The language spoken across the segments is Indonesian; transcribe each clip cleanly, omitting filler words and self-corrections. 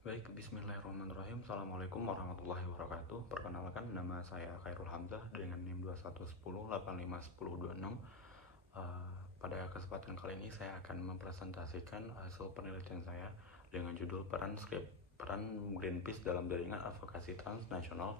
Baik, bismillahirrahmanirrahim. Assalamualaikum warahmatullahi wabarakatuh. Perkenalkan, nama saya Khairul Hamzah dengan NIM 2110851026. Pada kesempatan kali ini saya akan mempresentasikan hasil penelitian saya dengan judul peran Greenpeace dalam jaringan advokasi transnasional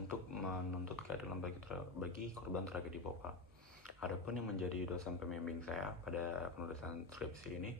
untuk menuntut keadilan bagi korban tragedi Bhopal. Adapun yang menjadi dosen pembimbing saya pada penulisan skripsi ini,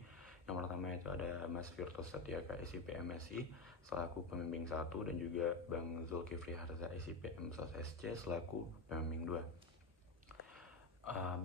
yang pertama itu ada Mas Virtus Setiaka SIP MSI selaku pembimbing 1 dan juga Bang Zulkifli Harza SIP MSOS SC selaku pembimbing 2.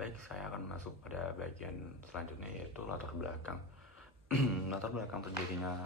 Baik, saya akan masuk pada bagian selanjutnya, yaitu latar belakang. Latar belakang terjadinya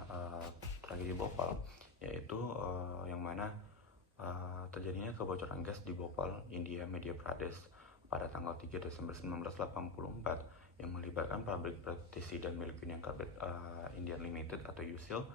tragedi Bhopal, yaitu yang mana terjadinya kebocoran gas di Bhopal, India, Madhya Pradesh pada tanggal 3 Desember 1984 yang melibatkan pabrik pestisida milik Union Carbide India Limited atau USIL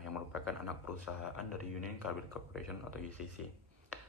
yang merupakan anak perusahaan dari Union Carbide Corporation atau UCC.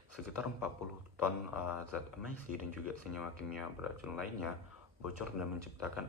Sekitar 40 ton zat MIC dan juga senyawa kimia beracun lainnya bocor dan menciptakan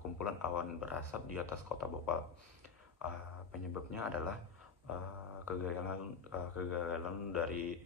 kumpulan awan berasap di atas kota Bhopal. Penyebabnya adalah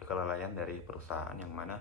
kelalaian dari perusahaan, yang mana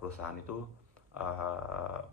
perusahaan itu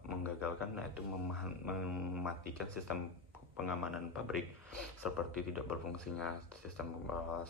menggagalkan, yaitu mematikan sistem pengamanan pabrik seperti tidak berfungsinya sistem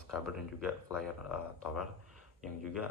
scrubber dan juga flyer tower, yang juga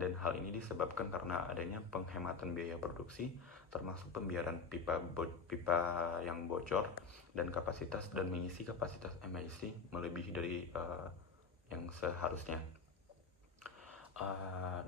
dan hal ini disebabkan karena adanya penghematan biaya produksi, termasuk pembiaran pipa yang bocor dan mengisi kapasitas MIC melebihi dari yang seharusnya.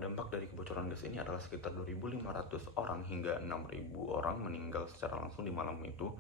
Dampak dari kebocoran gas ini adalah sekitar 2.500 orang hingga 6.000 orang meninggal secara langsung di malam itu,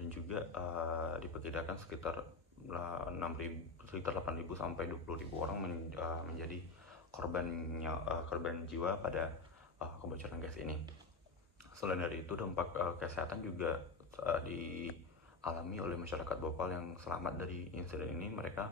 dan juga diperkirakan sekitar 8.000 sampai 20.000 orang menjadi korban jiwa pada kebocoran gas ini. Selain dari itu, dampak kesehatan juga dialami oleh masyarakat Bhopal yang selamat dari insiden ini. Mereka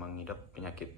mengidap penyakit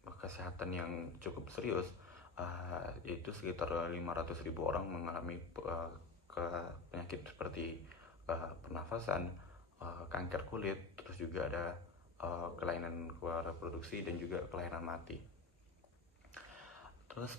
kesehatan yang cukup serius, yaitu sekitar 500.000 orang mengalami penyakit seperti pernafasan, kanker kulit, terus juga ada kelainan reproduksi dan juga kelainan mati. Terus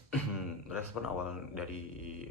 respon awal dari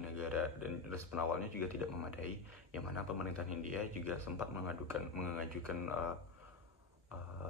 negara, dan respon awalnya juga tidak memadai, yang mana pemerintahan India juga sempat mengajukan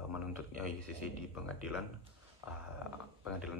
menuntutnya UCC di pengadilan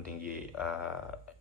tinggi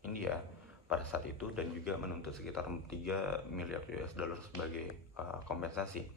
India pada saat itu, dan juga menuntut sekitar 3 miliar US dollar sebagai kompensasi.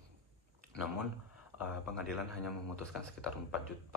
Namun pengadilan hanya memutuskan sekitar 470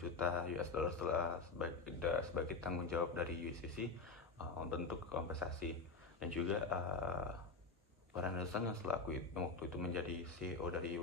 juta US dollar sebagai tanggung jawab dari UCC bentuk kompensasi. Dan juga Warren Anderson yang waktu itu menjadi CEO dari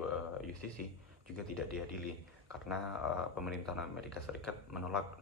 UCC juga tidak diadili karena pemerintahan Amerika Serikat menolak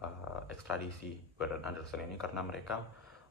ekstradisi Warren Anderson ini, karena mereka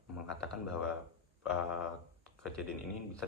mengatakan bahwa kejadian ini bisa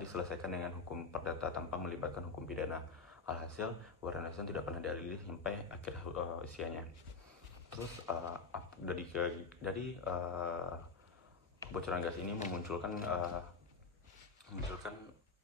diselesaikan dengan hukum perdata tanpa melibatkan hukum pidana. Alhasil, Warren Anderson tidak pernah diadili sampai akhir usianya. Terus dari kebocoran gas ini memunculkan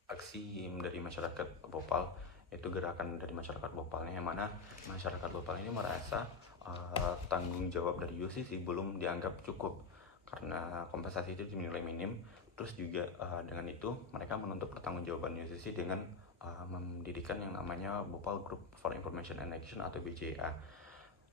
aksi dari masyarakat Bhopal, yaitu gerakan dari masyarakat Bhopalnya, yang mana masyarakat Bhopal ini merasa tanggung jawab dari UCC belum dianggap cukup karena kompensasi itu dinilai minim. Terus juga dengan itu mereka menuntut pertanggungjawaban UCC dengan mendirikan yang namanya Bhopal Group for Information and Action atau BJA.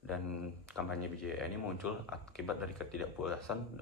Dan kampanye BJA ini muncul akibat dari ketidakpuasan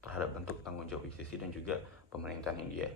terhadap bentuk tanggung jawab UCC dan juga pemerintahan India.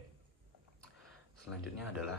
Selanjutnya adalah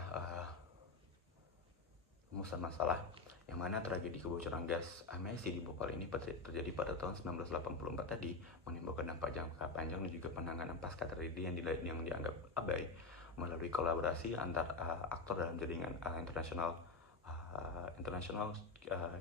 rumusan masalah, yang mana tragedi kebocoran gas MIC di Bhopal ini terjadi pada tahun 1984 tadi, menimbulkan dampak jangka panjang dan juga penanganan pasca tragedi yang dianggap abai melalui kolaborasi antar aktor dalam jaringan international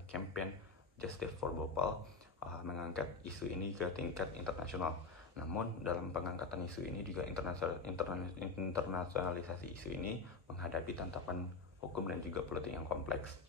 campaign Justice for Bhopal mengangkat isu ini ke tingkat internasional. Namun dalam pengangkatan isu ini juga internasionalisasi isu ini menghadapi tantangan hukum dan juga politik yang kompleks.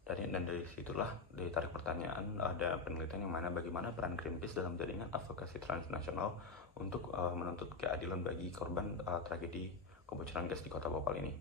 Dari situlah ditarik pertanyaan, ada penelitian yang mana bagaimana peran Greenpeace dalam jaringan advokasi transnasional untuk menuntut keadilan bagi korban tragedi kebocoran gas di kota Bhopal ini.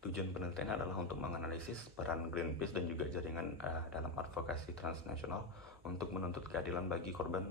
Tujuan penelitian adalah untuk menganalisis peran Greenpeace dan juga jaringan dalam advokasi transnasional untuk menuntut keadilan bagi korban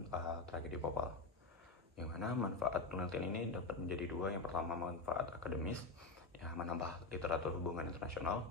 tragedi Bhopal. Yang mana manfaat penelitian ini dapat menjadi dua. Yang pertama, manfaat akademis, ya, menambah literatur hubungan internasional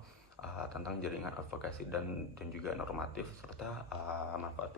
tentang jaringan advokasi dan juga normatif, serta manfaat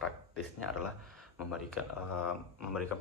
praktisnya adalah memberikan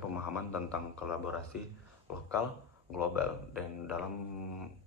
pemahaman tentang kolaborasi lokal, global, dan dalam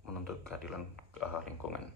menuntut keadilan lingkungan.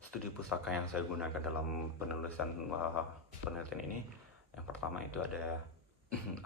Studi pustaka yang saya gunakan dalam penulisan penelitian ini, yang pertama itu ada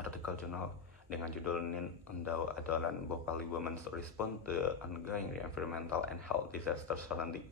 artikel jurnal dengan judul Nin Undau Adalan Bhopal Women's Response to Ongoing Environmental and Health Disasters Surrounding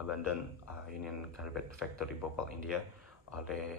Abandoned Union Carbide Factory Bhopal, India, oleh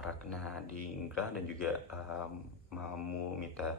Arakna Dingra dan juga Mamumita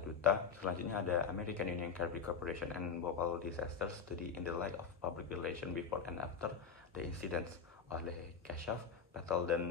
Dutta. Selanjutnya ada American Union Carbide Corporation and Bhopal Disaster Study in the Light of Public Relations Before and After the Incidents oleh Kashaf Patel dan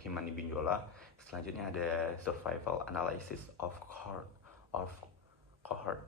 Himani Binjola. Selanjutnya ada Survival Analysis of Cohort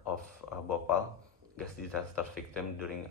of Bhopal Gas Disaster Victim during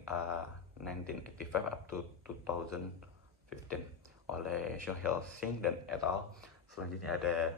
1985 up to 2015 oleh Sohail Singh dan et al. Selanjutnya ada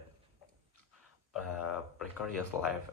Precarious Life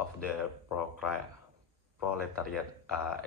of the Proletariat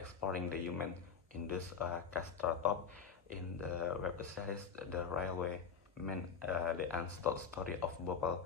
Exploring the Human Induced Catastrophe in the website The Railway Man, The Untold Story of Bhopal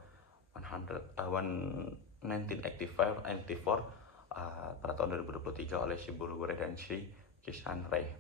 1985-94 pada tahun 2023 oleh Shiburu Gore dan Sri Kishan Ray.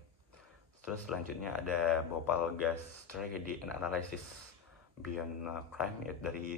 Terus selanjutnya ada Bhopal Gas Tragedy and Analysis Beyond Crime dari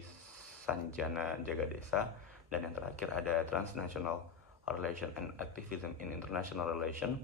Sanjana Jagadesa. Dan yang terakhir ada Transnational Relation and Activism in International Relation,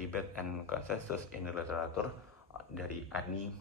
Debate and Consensus in the Literature dari Ani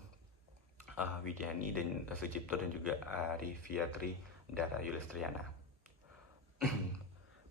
Widyani dan Sucipto dan juga Riviatri Dara Yulistriana.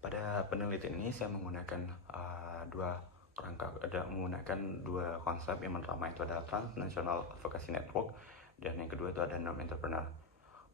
Pada penelitian ini saya menggunakan menggunakan dua konsep. Yang pertama itu adalah Transnational Advocacy Network dan yang kedua itu ada Non-Entrepreneur.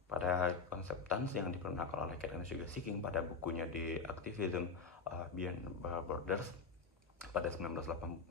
Pada konsep trans yang diperkenalkan oleh Cat and Sugar Seeking pada bukunya The Activism Beyond Borders pada 1998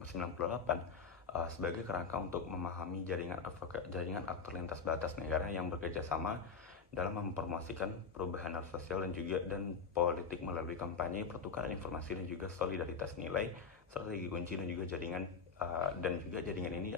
sebagai kerangka untuk memahami jaringan aktor lintas batas negara yang bekerja sama dalam mempromosikan perubahan sosial dan politik melalui kampanye, pertukaran informasi dan juga solidaritas nilai, strategi kunci dan juga jaringan ini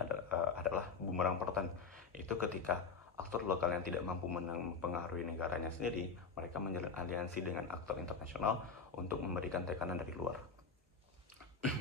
adalah bumerang pertan. Itu ketika aktor lokal yang tidak mampu mempengaruhi negaranya sendiri, mereka menjalin aliansi dengan aktor internasional untuk memberikan tekanan dari luar.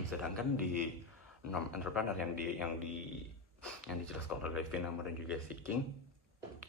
Sedangkan di Non-Entrepreneur yang dijelaskan oleh Vinamur dan juga Seeking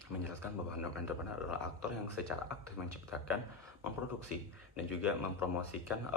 menjelaskan bahwa Non-Entrepreneur adalah aktor yang secara aktif menciptakan, memproduksi dan juga mempromosikan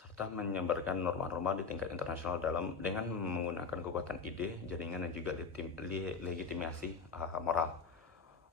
serta menyebarkan norma-norma di tingkat internasional dengan menggunakan kekuatan ide, jaringan dan juga legitimasi moral.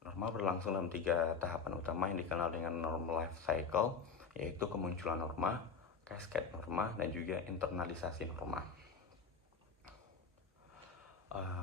Norma berlangsung dalam 3 tahapan utama yang dikenal dengan norm life cycle, yaitu kemunculan norma, cascade norma, dan juga internalisasi norma.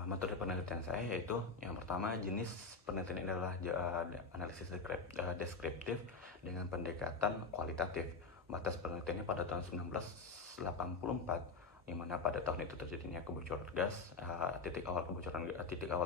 Metode penelitian saya yaitu yang pertama, jenis penelitian ini adalah analisis deskriptif dengan pendekatan kualitatif. Batas penelitiannya pada tahun 1984, di mana pada tahun itu terjadinya kebocoran gas, titik awal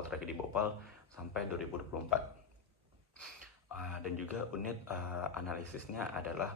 tragedi Bhopal sampai 2024. Dan juga unit analisisnya adalah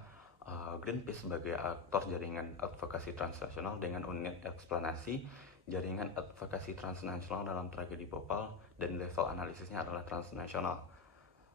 Greenpeace sebagai aktor jaringan advokasi transnasional dengan unit eksplanasi jaringan advokasi transnasional dalam tragedi Bhopal, dan level analisisnya adalah transnasional.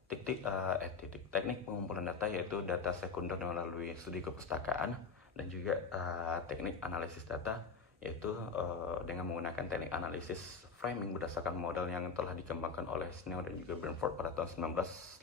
Teknik pengumpulan data yaitu data sekunder melalui studi kepustakaan, dan juga teknik analisis data yaitu dengan menggunakan teknik analisis framing berdasarkan model yang telah dikembangkan oleh Snow dan juga Burnford pada tahun 1988.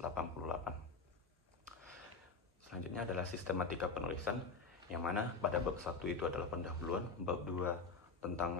Selanjutnya adalah sistematika penulisan, yang mana pada bab 1 itu adalah pendahuluan, bab 2 tentang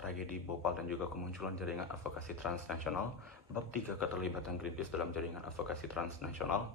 tragedi Bhopal dan juga kemunculan jaringan advokasi transnasional, bab 3 keterlibatan Greenpeace dalam jaringan advokasi transnasional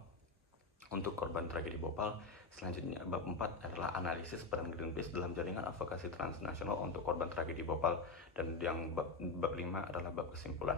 untuk korban tragedi Bhopal. Selanjutnya bab 4 adalah analisis peran Greenpeace dalam jaringan advokasi transnasional untuk korban tragedi Bhopal, dan yang bab 5 adalah bab kesimpulan.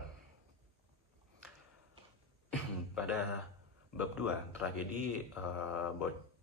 Pada bab 2 tragedi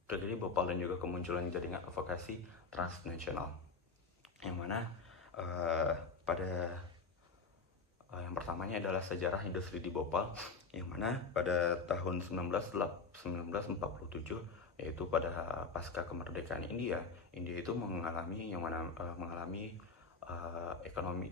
tragedi Bhopal dan juga kemunculan jaringan advokasi transnasional, yang mana pada yang pertamanya adalah sejarah industri di Bhopal, yang mana pada tahun 1947, yaitu pada pasca kemerdekaan India itu mengalami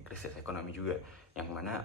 krisis ekonomi juga, yang mana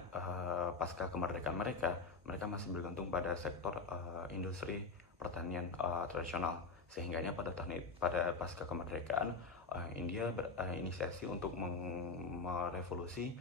pasca kemerdekaan mereka masih bergantung pada sektor industri pertanian tradisional, sehingganya pada pasca kemerdekaan India berinisiasi untuk merevolusi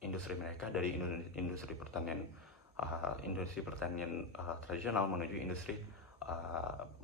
industri mereka dari industri pertanian tradisional menuju industri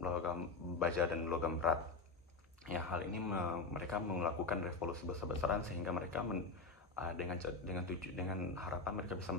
logam baja dan logam berat. Ya, hal ini mereka melakukan revolusi besar-besaran sehingga mereka dengan harapan mereka bisa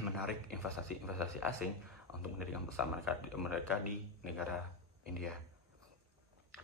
menarik investasi asing untuk mendirikan perusahaan mereka di negara India.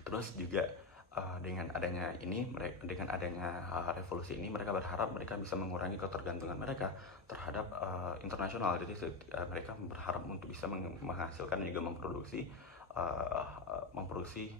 Terus juga dengan adanya revolusi ini, mereka berharap mereka bisa mengurangi ketergantungan mereka terhadap internasional. Jadi mereka berharap untuk bisa menghasilkan dan juga memproduksi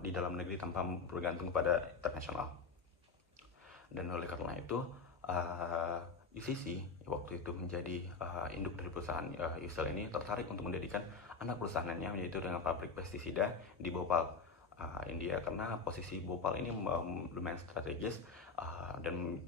di dalam negeri tanpa bergantung pada internasional. Dan oleh karena itu UCC waktu itu menjadi induk dari perusahaan USL ini tertarik untuk mendirikan anak perusahaannya, yaitu dengan pabrik pestisida di Bhopal, India, karena posisi Bhopal ini lumayan strategis dan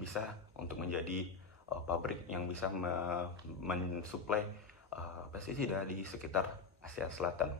bisa untuk menjadi pabrik yang bisa mensuplai pestisida di sekitar Asia Selatan.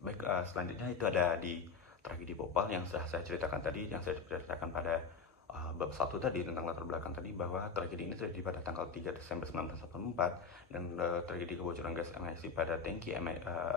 Baik, selanjutnya itu ada di tragedi Bhopal yang sudah saya ceritakan tadi, yang saya ceritakan pada bab 1 tadi tentang latar belakang tadi, bahwa tragedi ini terjadi pada tanggal 3 Desember 1984, dan tragedi kebocoran gas MIC pada tangki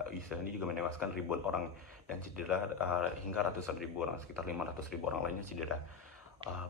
USL ini juga menewaskan ribuan orang dan cedera hingga ratusan ribu orang, sekitar 500.000 orang lainnya cedera.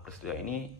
Peristiwa ini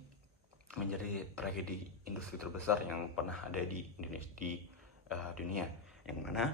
menjadi tragedi industri terbesar yang pernah ada di Indonesia, di dunia, yang mana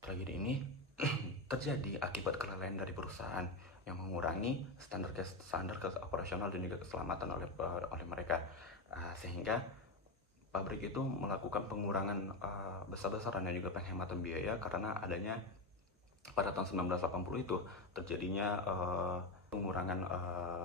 tragedi ini terjadi akibat kelalaian dari perusahaan yang mengurangi standar operasional dan juga keselamatan oleh mereka, sehingga pabrik itu melakukan pengurangan besar-besaran dan juga penghematan biaya, karena adanya pada tahun 1980 itu terjadinya pengurangan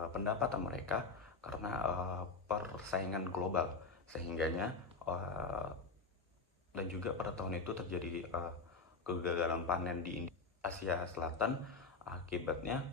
pendapatan mereka karena persaingan global, sehingganya dan juga pada tahun itu terjadi kegagalan panen di Asia Selatan. Akibatnya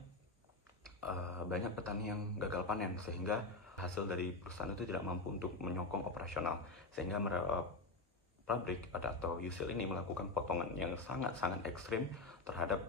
banyak petani yang gagal panen, sehingga hasil dari perusahaan itu tidak mampu untuk menyokong operasional, sehingga pabrik atau USL ini melakukan potongan yang sangat ekstrim terhadap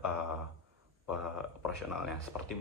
operasionalnya, seperti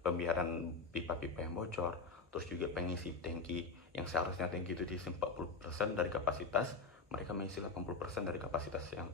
pembiaran pipa-pipa yang bocor, terus juga pengisi tangki yang seharusnya tangki itu diisi 40% dari kapasitas, mereka mengisi 80% dari kapasitas yang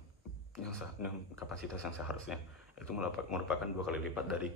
seharusnya. Itu merupakan 2 kali lipat dari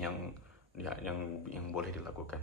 yang boleh dilakukan.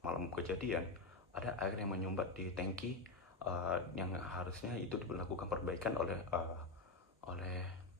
Malam kejadian ada air yang menyumbat di tangki yang harusnya itu dilakukan perbaikan oleh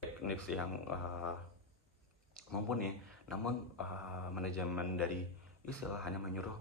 teknik yang mumpuni, namun manajemen dari USL hanya menyuruh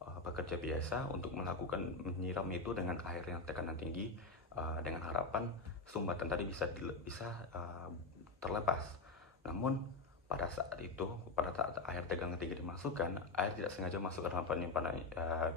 pekerja biasa untuk menyiram itu dengan air yang tekanan tinggi, dengan harapan sumbatan tadi bisa terlepas. Namun pada saat air tegangan tinggi dimasukkan, air tidak sengaja masuk ke dalam penyimpanan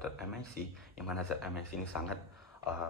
zat MIC, yang mana zat MIC ini sangat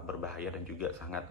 berbahaya dan juga sangat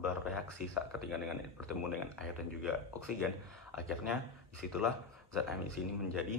bereaksi saat ketika bertemu dengan air dan juga oksigen. Akhirnya disitulah zat MIC ini menjadi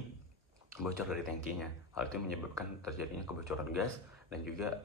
bocor dari tangkinya. Hal itu menyebabkan terjadinya kebocoran gas dan juga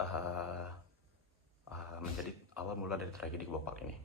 menjadi awal mula dari tragedi Bhopal ini.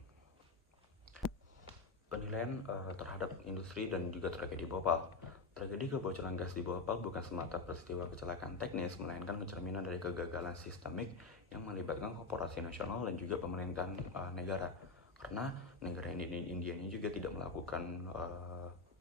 Penilaian terhadap industri dan juga tragedi Bhopal. Tragedi kebocoran gas di Bhopal bukan semata peristiwa kecelakaan teknis, melainkan cerminan dari kegagalan sistemik yang melibatkan korporasi nasional dan juga pemerintahan negara. Karena negara India ini juga tidak melakukan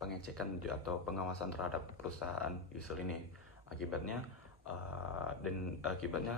pengecekan atau pengawasan terhadap perusahaan USL ini. Akibatnya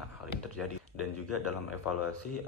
hal ini terjadi. Dan juga dalam evaluasi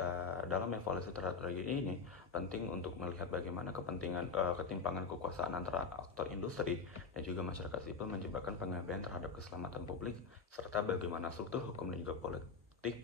terhadap tragedi ini penting untuk melihat bagaimana ketimpangan kekuasaan antara aktor industri dan juga masyarakat sipil menyebabkan pengabaian terhadap keselamatan publik, serta bagaimana struktur hukum dan juga politik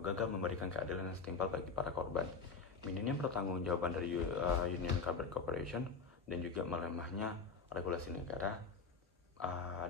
gagal memberikan keadilan yang setimpal bagi para korban. Minimnya pertanggungjawaban dari Union Carbide Corporation dan juga melemahnya regulasi negara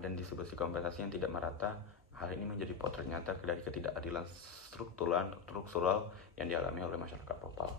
dan distribusi kompensasi yang tidak merata. Hal ini menjadi potret nyata dari ketidakadilan struktural yang dialami oleh masyarakat Bhopal.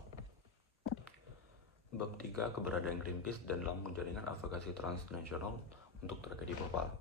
Bab 3. Keberadaan Greenpeace dan dalam jaringan advokasi transnasional untuk tragedi Bhopal.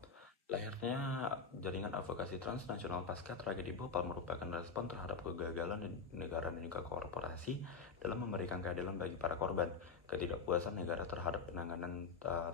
Lahirnya jaringan advokasi transnasional pasca tragedi Bhopal merupakan respon terhadap kegagalan negara dan juga korporasi dalam memberikan keadilan bagi para korban. Ketidakpuasan negara terhadap penanganan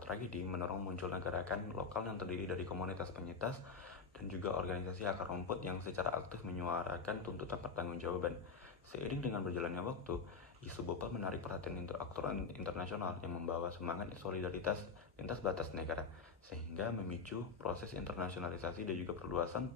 tragedi mendorong munculnya gerakan lokal yang terdiri dari komunitas penyintas dan juga organisasi akar rumput yang secara aktif menyuarakan tuntutan pertanggungjawaban. Seiring dengan berjalannya waktu, isu Bhopal menarik perhatian aktor internasional yang membawa semangat solidaritas lintas batas negara, sehingga memicu proses internasionalisasi dan juga perluasan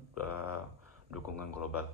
dukungan global.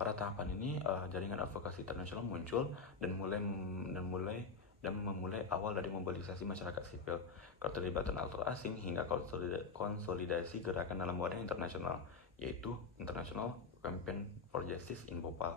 Pada tahapan ini, jaringan advokasi internasional muncul dan memulai awal dari mobilisasi masyarakat sipil, keterlibatan aktor asing hingga konsolidasi gerakan dalam wadah internasional, yaitu International Campaign for Justice in Bhopal.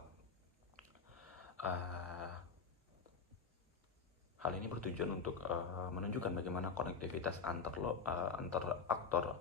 Hal ini bertujuan untuk menunjukkan bagaimana konektivitas antar aktor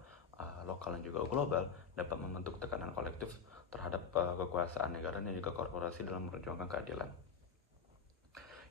lokal dan juga global dapat membentuk tekanan kolektif terhadap kekuasaan negara dan juga korporasi dalam memperjuangkan keadilan.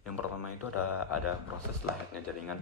Yang pertama itu ada proses lahirnya jaringan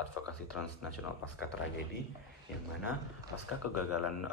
advokasi transnasional pasca tragedi, yang mana pasca kegagalan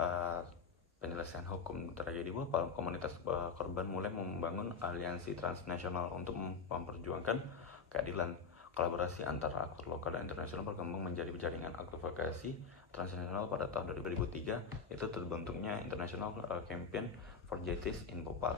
penyelesaian hukum tragedi Bhopal, komunitas korban mulai membangun aliansi transnasional untuk memperjuangkan keadilan. Kolaborasi antara aktor lokal dan internasional berkembang menjadi jaringan advokasi transnasional pada tahun 2003, yaitu terbentuknya International Campaign for Justice in Bhopal.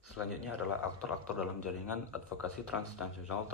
Selanjutnya adalah aktor-aktor dalam jaringan advokasi transnasional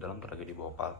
dalam tragedi Bhopal.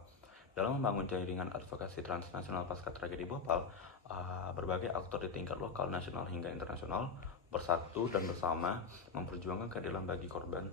Dalam membangun jaringan advokasi transnasional pasca tragedi Bhopal, berbagai aktor di tingkat lokal, nasional hingga internasional bersatu dan bersama memperjuangkan keadilan bagi korban.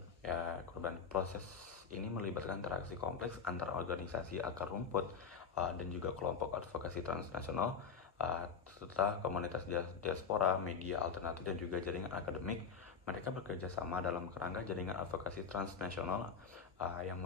Proses ini melibatkan interaksi kompleks antara organisasi akar rumput dan juga kelompok advokasi transnasional, serta komunitas diaspora, media alternatif dan juga jaringan akademik. Mereka bekerja sama dalam kerangka jaringan advokasi transnasional yang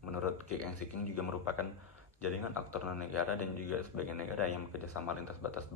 menurut Kick and Seeking juga merupakan jaringan aktor non-negara dan juga sebagian negara yang bekerja sama lintas batas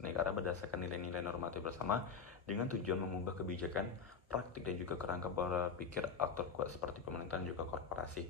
negara berdasarkan nilai-nilai normatif bersama dengan tujuan mengubah kebijakan, praktik dan juga kerangka berpikir aktor kuat seperti pemerintahan dan juga korporasi.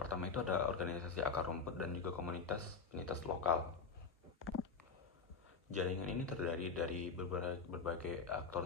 Pertama itu ada organisasi akar rumput dan juga komunitas penyintas lokal. Jaringan ini terdiri dari berbagai aktor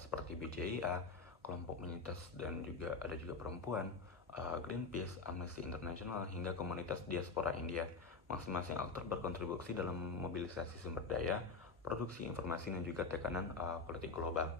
seperti BJIA, kelompok penyintas dan juga ada juga perempuan, Greenpeace, Amnesty International hingga komunitas diaspora India. Masing-masing aktor berkontribusi dalam mobilisasi sumber daya, produksi informasi dan juga tekanan politik global.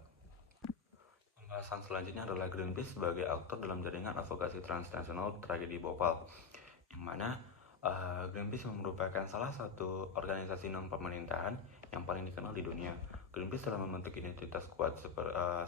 Pembahasan selanjutnya adalah Greenpeace sebagai aktor dalam jaringan advokasi transnasional tragedi Bhopal, yang mana Greenpeace merupakan salah satu organisasi non-pemerintahan yang paling dikenal di dunia. Greenpeace telah membentuk identitas kuat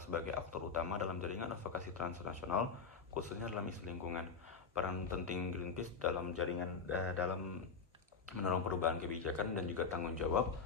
sebagai aktor utama dalam jaringan advokasi transnasional, khususnya dalam isu lingkungan. Peran penting Greenpeace dalam dalam mendorong perubahan kebijakan dan juga tanggung jawab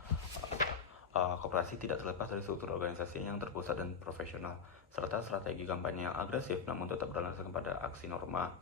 koperasi tidak terlepas dari struktur organisasi yang terpusat dan profesional, serta strategi kampanye yang agresif namun tetap berdasarkan pada aksi norma.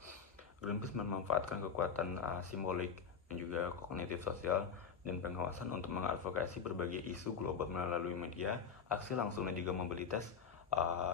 Greenpeace memanfaatkan kekuatan simbolik dan juga kognitif sosial dan pengawasan untuk mengadvokasi berbagai isu global melalui media, aksi langsung dan juga mobilitas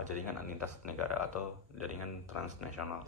jaringan lintas negara atau jaringan transnasional.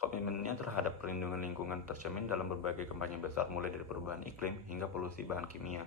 Komitmennya terhadap perlindungan lingkungan tercermin dalam berbagai kampanye besar, mulai dari perubahan iklim hingga polusi bahan kimia,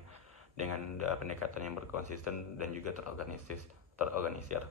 dengan pendekatan yang berkonsisten dan juga terorganisir.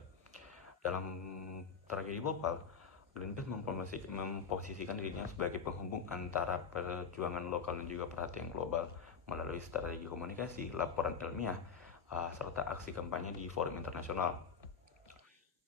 Dalam tragedi Bhopal, Greenpeace memposisikan dirinya sebagai penghubung antara perjuangan lokal dan juga perhatian global melalui strategi komunikasi, laporan ilmiah, serta aksi kampanye di forum internasional.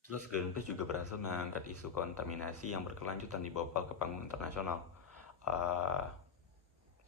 Terus Greenpeace juga berhasil mengangkat isu kontaminasi yang berkelanjutan di Bhopal ke panggung internasional,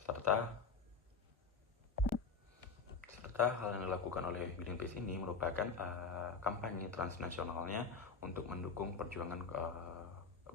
serta serta hal yang dilakukan oleh Greenpeace ini merupakan kampanye transnasionalnya untuk mendukung perjuangan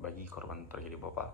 bagi korban tragedi Bhopal.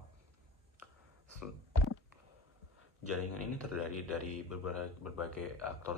Jaringan ini terdiri dari berbagai aktor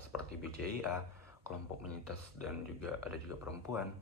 seperti BJIA, kelompok penyintas dan juga ada juga perempuan,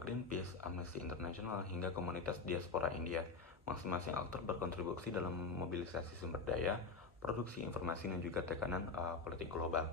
Greenpeace, Amnesty International hingga komunitas diaspora India. Masing-masing aktor berkontribusi dalam mobilisasi sumber daya, produksi informasi dan juga tekanan politik global.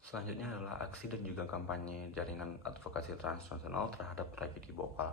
Selanjutnya adalah aksi dan juga kampanye jaringan advokasi transnasional terhadap tragedi Bhopal.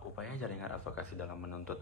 Upaya jaringan advokasi dalam menuntut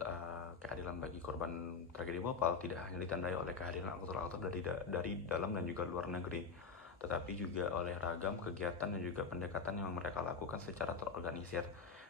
keadilan bagi korban tragedi Bhopal tidak hanya ditandai oleh kehadiran aktor-aktor dari dalam dan juga luar negeri, tetapi juga oleh ragam kegiatan dan juga pendekatan yang mereka lakukan secara terorganisir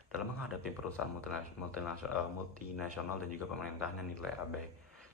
dalam menghadapi perusahaan multinasional dan juga pemerintahan yang nilai abai.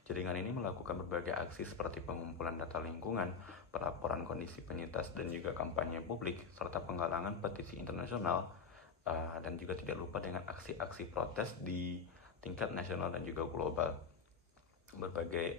Jaringan ini melakukan berbagai aksi seperti pengumpulan data lingkungan, pelaporan kondisi penyintas dan juga kampanye publik, serta penggalangan petisi internasional, dan juga tidak lupa dengan aksi-aksi protes di tingkat nasional dan juga global.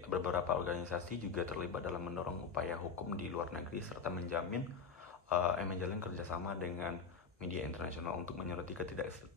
Beberapa organisasi juga terlibat dalam mendorong upaya hukum di luar negeri serta menjalin kerjasama dengan media internasional untuk menyoroti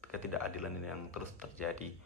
ketidakadilan yang terus terjadi.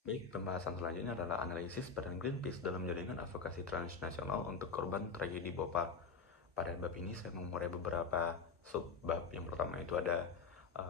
Baik, pembahasan selanjutnya adalah analisis peran Greenpeace dalam jaringan advokasi transnasional untuk korban tragedi Bhopal. Pada bab ini saya mengurai beberapa subbab. Yang pertama itu ada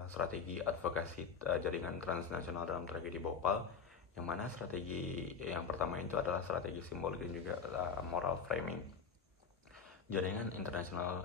strategi advokasi jaringan transnasional dalam tragedi Bhopal, yang mana strategi yang pertama itu adalah strategi simbolik dan juga moral framing. Jaringan International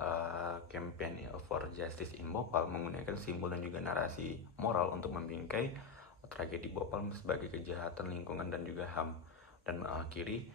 Campaign for Justice in Bhopal menggunakan simbol dan juga narasi moral untuk membingkai tragedi Bhopal sebagai kejahatan lingkungan dan juga HAM, dan mengakhiri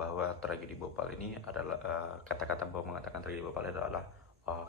bahwa tragedi Bhopal ini adalah kata-kata bahwa mengatakan tragedi Bhopal adalah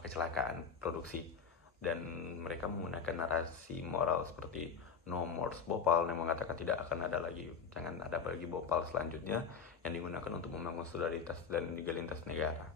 kecelakaan produksi, dan mereka menggunakan narasi moral seperti no more Bhopal yang mengatakan tidak akan ada lagi, jangan ada lagi Bhopal selanjutnya, yang digunakan untuk membangun solidaritas dan juga lintas negara.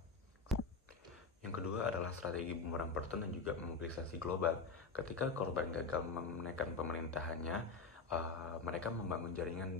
Yang kedua adalah strategi bumerang Burton dan juga mobilisasi global. Ketika korban gagal menekan pemerintahannya, mereka membangun jaringan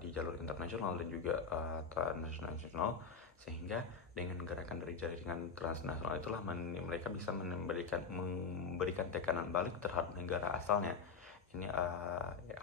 di jalur internasional dan juga transnasional, sehingga dengan gerakan dari jaringan transnasional itulah mereka bisa memberikan tekanan balik terhadap negara asalnya.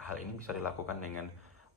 Hal ini bisa dilakukan dengan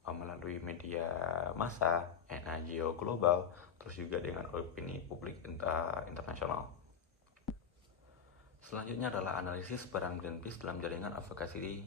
melalui media massa, NGO global, terus juga dengan opini publik internasional. Selanjutnya adalah analisis peran Greenpeace dalam jaringan advokasi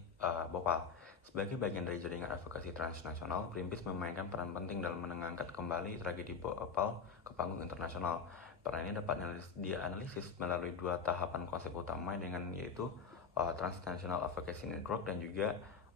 Bhopal. Sebagai bagian dari jaringan advokasi transnasional, Greenpeace memainkan peran penting dalam mengangkat kembali tragedi Bhopal ke panggung internasional. Peran ini dapat dianalisis melalui dua tahapan konsep utama, dengan yaitu Transnational Advocacy Network dan juga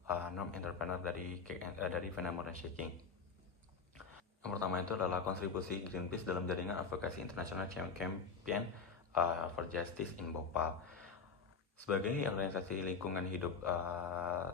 non-entrepreneur dari Phenomenon Shaking. Yang pertama itu adalah kontribusi Greenpeace dalam jaringan advokasi internasional Campaign for Justice in Bhopal. Sebagai organisasi lingkungan hidup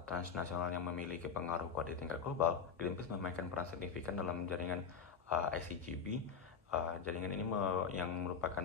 transnasional yang memiliki pengaruh kuat di tingkat global, Greenpeace memainkan peran signifikan dalam jaringan ICGB. Jaringan ini yang merupakan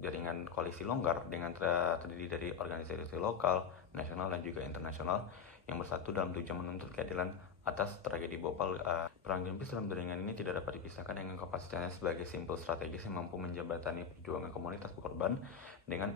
jaringan koalisi longgar dengan terdiri dari organisasi lokal, nasional, dan juga internasional yang bersatu dalam tujuan menuntut keadilan atas tragedi Bhopal. Peran Greenpeace dalam jaringan ini tidak dapat dipisahkan dengan kapasitasnya sebagai simpul strategis yang mampu menjembatani perjuangan komunitas korban dengan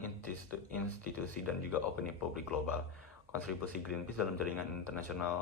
institusi dan juga opini publik global. Kontribusi Greenpeace dalam jaringan internasional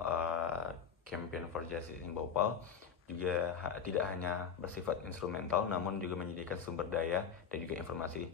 Campaign for Justice in Bhopal juga tidak hanya bersifat instrumental, namun juga menyediakan sumber daya dan juga informasi.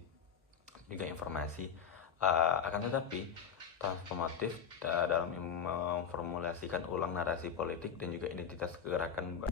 Akan tetapi transformatif dalam memformulasikan ulang narasi politik dan juga identitas kegerakan.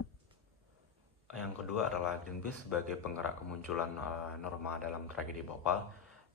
Yang kedua adalah Greenpeace sebagai penggerak kemunculan norma dalam tragedi Bhopal,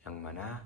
yang mana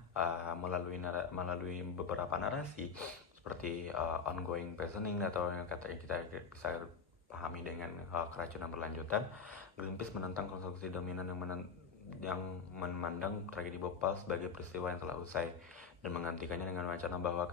melalui beberapa narasi seperti ongoing poisoning atau yang kita bisa pahami dengan keracunan berlanjutan, Greenpeace menentang konstruksi dominan yang memandang tragedi Bhopal sebagai peristiwa yang telah usai dan menggantikannya dengan wacana bahwa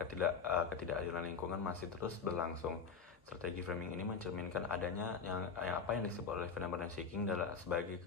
ketidakadilan lingkungan masih terus berlangsung. Strategi framing ini mencerminkan adanya apa yang disebut oleh Phenomenon Shaking sebagai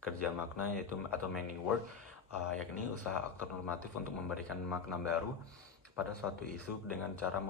kerja makna, yaitu atau meaning work, yakni usaha aktor normatif untuk memberikan makna baru pada suatu isu dengan cara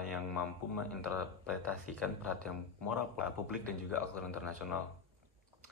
yang mampu menginterpretasikan perhatian moral publik dan juga aktor internasional.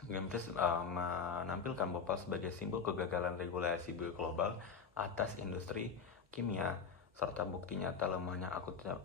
Greenpeace menampilkan Bhopal sebagai simbol kegagalan regulasi global atas industri kimia, serta bukti nyata lemahnya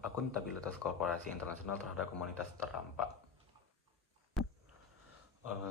akuntabilitas korporasi internasional terhadap komunitas terdampak.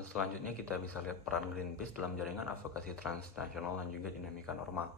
Selanjutnya kita bisa lihat peran Greenpeace dalam jaringan advokasi transnasional dan juga dinamika norma.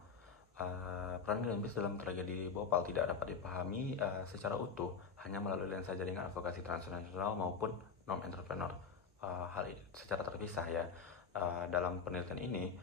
Peran Greenpeace dalam tragedi Bhopal tidak dapat dipahami secara utuh hanya melalui lensa jaringan advokasi transnasional maupun non-entrepreneur. Hal secara terpisah ya. Dalam penelitian ini,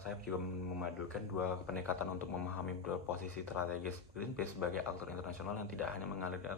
saya juga memadukan dua pendekatan untuk memahami dua posisi strategis Greenpeace sebagai aktor internasional yang tidak hanya mengalirkan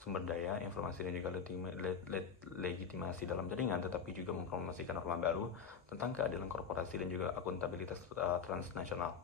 sumber daya, informasi dan juga legitimasi dalam jaringan, tetapi juga mempromosikan norma baru tentang keadilan korporasi dan juga akuntabilitas transnasional.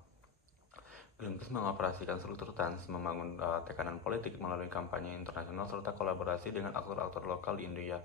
Greenpeace mengoperasikan struktur trans, membangun tekanan politik melalui kampanye internasional serta kolaborasi dengan aktor-aktor lokal di India,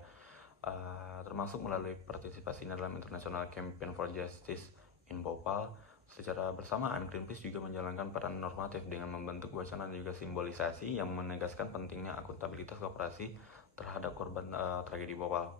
termasuk melalui partisipasinya dalam International Campaign for Justice in Bhopal. Secara bersamaan, Greenpeace juga menjalankan peran normatif dengan membentuk wacana dan juga simbolisasi yang menegaskan pentingnya akuntabilitas korporasi terhadap korban tragedi Bhopal.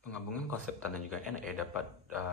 Penggabungan konsep dan juga NE dapat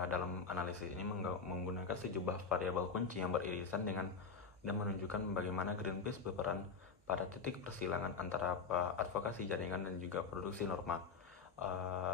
dalam analisis ini menggunakan sejumlah variabel kunci yang beririsan dengan dan menunjukkan bagaimana Greenpeace berperan pada titik persilangan antara advokasi jaringan dan juga produksi norma.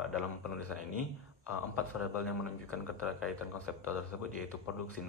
Dalam penulisan ini, 4 variabel yang menunjukkan keterkaitan konseptual tersebut yaitu produksi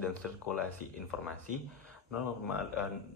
dan sirkulasi informasi, norma,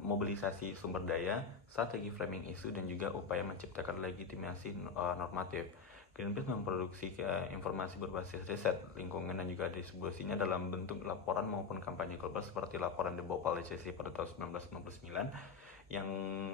mobilisasi sumber daya, strategi framing isu, dan juga upaya menciptakan legitimasi normatif. Greenpeace memproduksi informasi berbasis riset lingkungan dan juga distribusinya dalam bentuk laporan maupun kampanye global seperti laporan The Bhopal ECC pada tahun 1999, yang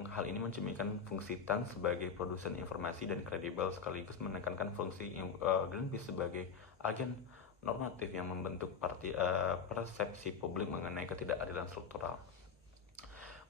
hal ini mencerminkan fungsi TAN sebagai produsen informasi dan kredibel sekaligus menekankan fungsi Greenpeace sebagai agen normatif yang membentuk persepsi publik mengenai ketidakadilan struktural.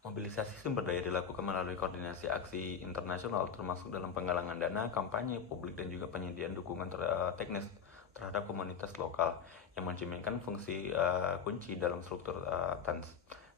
Mobilisasi sumber daya dilakukan melalui koordinasi aksi internasional termasuk dalam penggalangan dana, kampanye publik dan juga penyediaan dukungan teknis terhadap komunitas lokal yang mencerminkan fungsi kunci dalam struktur TANS.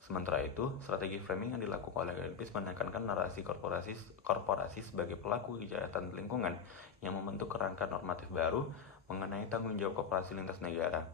Sementara itu, strategi framing yang dilakukan oleh Greenpeace menekankan narasi korporasi sebagai pelaku kejahatan lingkungan yang membentuk kerangka normatif baru mengenai tanggung jawab korporasi lintas negara.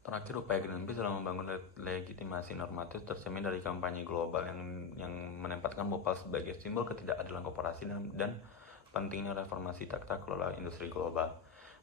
Terakhir, upaya Greenpeace dalam membangun legitimasi normatif tercermin dari kampanye global yang menempatkan Bhopal sebagai simbol ketidakadilan korporasi dan pentingnya reformasi tata kelola industri global.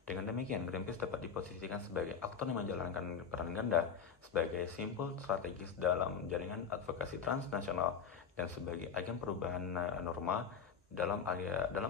Dengan demikian, Greenpeace dapat diposisikan sebagai aktor yang menjalankan peran ganda sebagai simbol strategis dalam jaringan advokasi transnasional dan sebagai agen perubahan norma dalam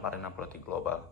arena politik global.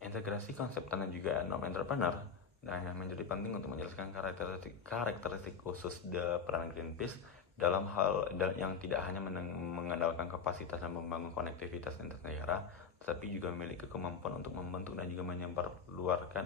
Integrasi konsep dan juga non-entrepreneur menjadi penting untuk menjelaskan karakteristik khusus peran Greenpeace dalam hal yang tidak hanya mengandalkan kapasitas dan membangun konektivitas lintas negara, tetapi juga memiliki kemampuan untuk membentuk dan juga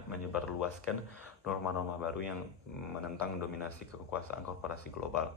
menyebarluaskan norma-norma baru yang menentang dominasi kekuasaan korporasi global.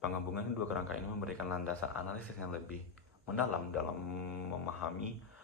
Penggabungan dua kerangka ini memberikan landasan analisis yang lebih mendalam dalam memahami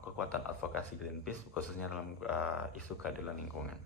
kekuatan advokasi Greenpeace khususnya dalam isu keadilan lingkungan.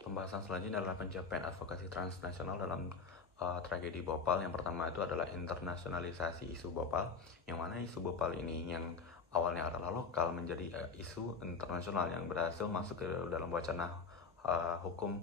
Pembahasan selanjutnya adalah pencapaian advokasi transnasional dalam tragedi Bhopal. Yang pertama itu adalah internasionalisasi isu Bhopal, yang mana isu Bhopal ini yang awalnya adalah lokal menjadi isu internasional yang berhasil masuk ke dalam wacana hukum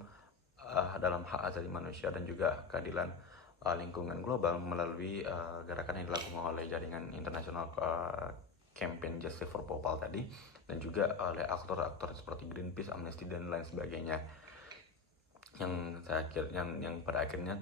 dalam hak asasi manusia dan juga keadilan lingkungan global melalui gerakan yang dilakukan oleh jaringan internasional Campaign Justice for Bhopal tadi, dan juga oleh aktor-aktor seperti Greenpeace, Amnesty dan lain sebagainya, yang pada akhirnya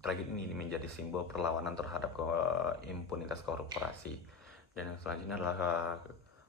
tragedi ini menjadi simbol perlawanan terhadap impunitas korporasi. Dan yang selanjutnya adalah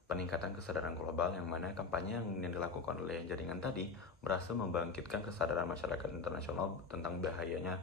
peningkatan kesadaran global, yang mana kampanye yang dilakukan oleh jaringan tadi berhasil membangkitkan kesadaran masyarakat internasional tentang bahayanya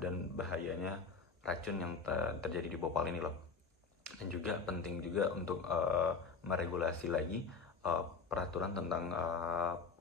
dan bahayanya racun yang terjadi di Bhopal ini loh. Dan juga penting juga untuk meregulasi lagi peraturan tentang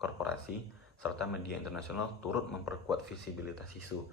korporasi serta media internasional turut memperkuat visibilitas isu.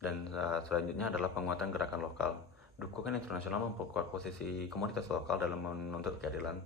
Dan selanjutnya adalah penguatan gerakan lokal. Dukungan internasional memperkuat posisi komunitas lokal dalam menuntut keadilan.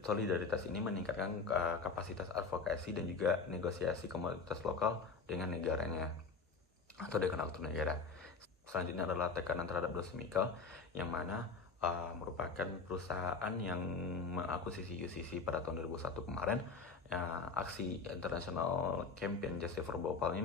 Solidaritas ini meningkatkan kapasitas advokasi dan juga negosiasi komunitas lokal dengan negaranya atau dengan aktor negara. Selanjutnya adalah tekanan terhadap dosis mikal, yang mana merupakan perusahaan yang mengakuisisi UCC pada tahun 2001 kemarin. Aksi internasional campaign Justice for Bhopal ini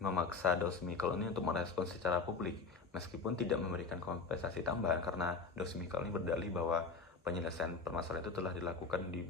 memaksa Dow Chemical ini untuk merespon secara publik meskipun tidak memberikan kompensasi tambahan, karena Dow Chemical ini berdalih bahwa penyelesaian permasalahan itu telah dilakukan di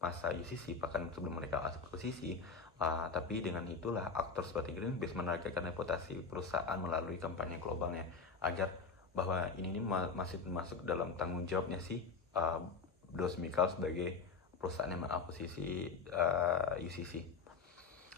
masa UCC bahkan sebelum mereka akuisisi. Tapi dengan itulah aktor seperti Greenpeace menargetkan reputasi perusahaan melalui kampanye globalnya agar bahwa ini masih masuk dalam tanggung jawabnya si Dow Chemical sebagai perusahaan yang mengakuisisi UCC.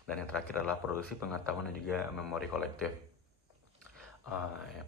Dan yang terakhir adalah produksi pengetahuan dan juga memori kolektif.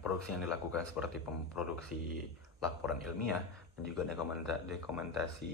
Produksi yang dilakukan seperti produksi laporan ilmiah dan juga dokumentasi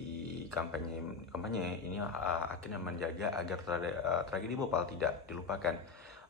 kampanye ini akhirnya menjaga agar tragedi Bhopal tidak dilupakan.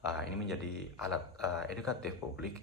Ini menjadi alat edukatif publik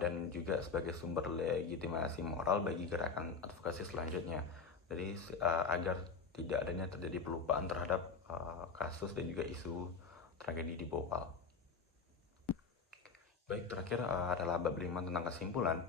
dan juga sebagai sumber legitimasi moral bagi gerakan advokasi selanjutnya. Jadi agar tidak adanya terjadi pelupaan terhadap kasus dan juga isu tragedi di Bhopal. Baik, terakhir adalah bab 5 tentang kesimpulan.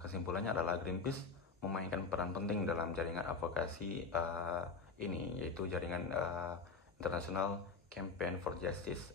Kesimpulannya adalah Greenpeace memainkan peran penting dalam jaringan advokasi ini, yaitu jaringan International Campaign for Justice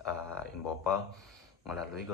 in Bhopal melalui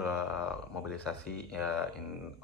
mobilisasi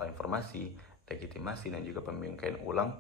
informasi, legitimasi, dan juga pembingkaian ulang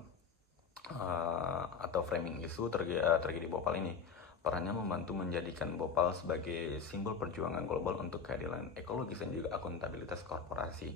atau framing isu tragedi Bhopal ini. Perannya membantu menjadikan Bhopal sebagai simbol perjuangan global untuk keadilan ekologis dan juga akuntabilitas korporasi.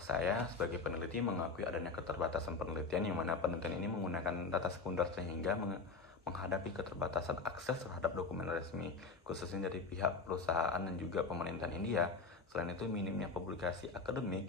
Saya sebagai peneliti mengakui adanya keterbatasan penelitian, yang mana penelitian ini menggunakan data sekunder sehingga menghadapi keterbatasan akses terhadap dokumen resmi, khususnya dari pihak perusahaan dan juga pemerintahan India. Selain itu, minimnya publikasi akademik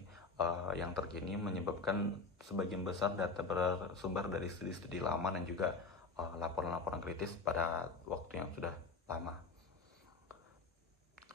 yang terkini menyebabkan sebagian besar data bersumber dari studi-studi lama dan juga laporan-laporan kritis pada waktu yang sudah lama.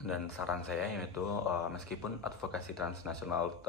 Dan saran saya yaitu meskipun advokasi transnasional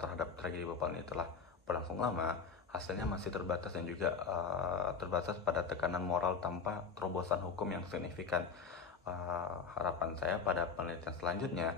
terhadap tragedi Bhopal ini telah berlangsung lama, hasilnya masih terbatas dan juga terbatas pada tekanan moral tanpa terobosan hukum yang signifikan. Harapan saya pada penelitian selanjutnya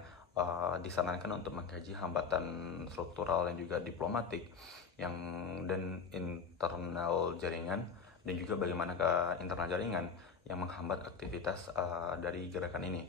disarankan untuk mengkaji hambatan struktural dan juga diplomatik dan internal jaringan, dan juga bagaimana ke internal jaringan yang menghambat aktivitas dari gerakan ini.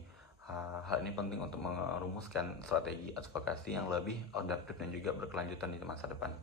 Hal ini penting untuk merumuskan strategi advokasi yang lebih adaptif dan juga berkelanjutan di masa depan.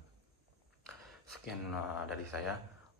Sekian dari saya.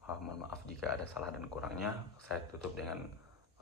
Mohon maaf jika ada salah dan kurangnya. Saya tutup dengan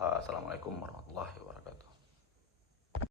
Assalamualaikum warahmatullahi wabarakatuh.